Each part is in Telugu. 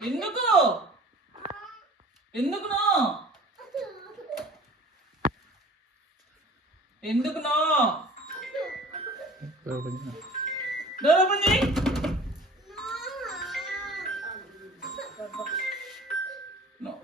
ఎందుకు ఎందుకునో ఎందుకునో డోర్ ఓపెన్ చేయి.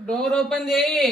డోర్ ఓపెన్ చేయి.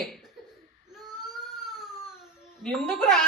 ఎందుకురా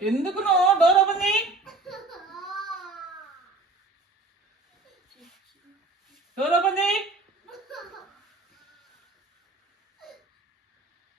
ఎందుకునో డోర్ ఓపెన్ చేయి. డోర్ ఓపెన్ చేయి.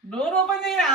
డోర్ ఓపెన్ చేయరా.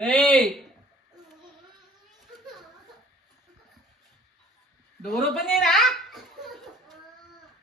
ఏయ్ డోర్ ఓపెన్ చేయరా.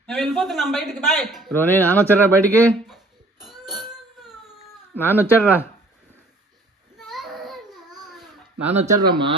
నేను వెళ్ళిపోతున్నాం బయటికి. బాయ్. రోని నాన్న వచ్చారా బయటికి? నాన్న వచ్చారా? నాన్న వచ్చారమ్మా.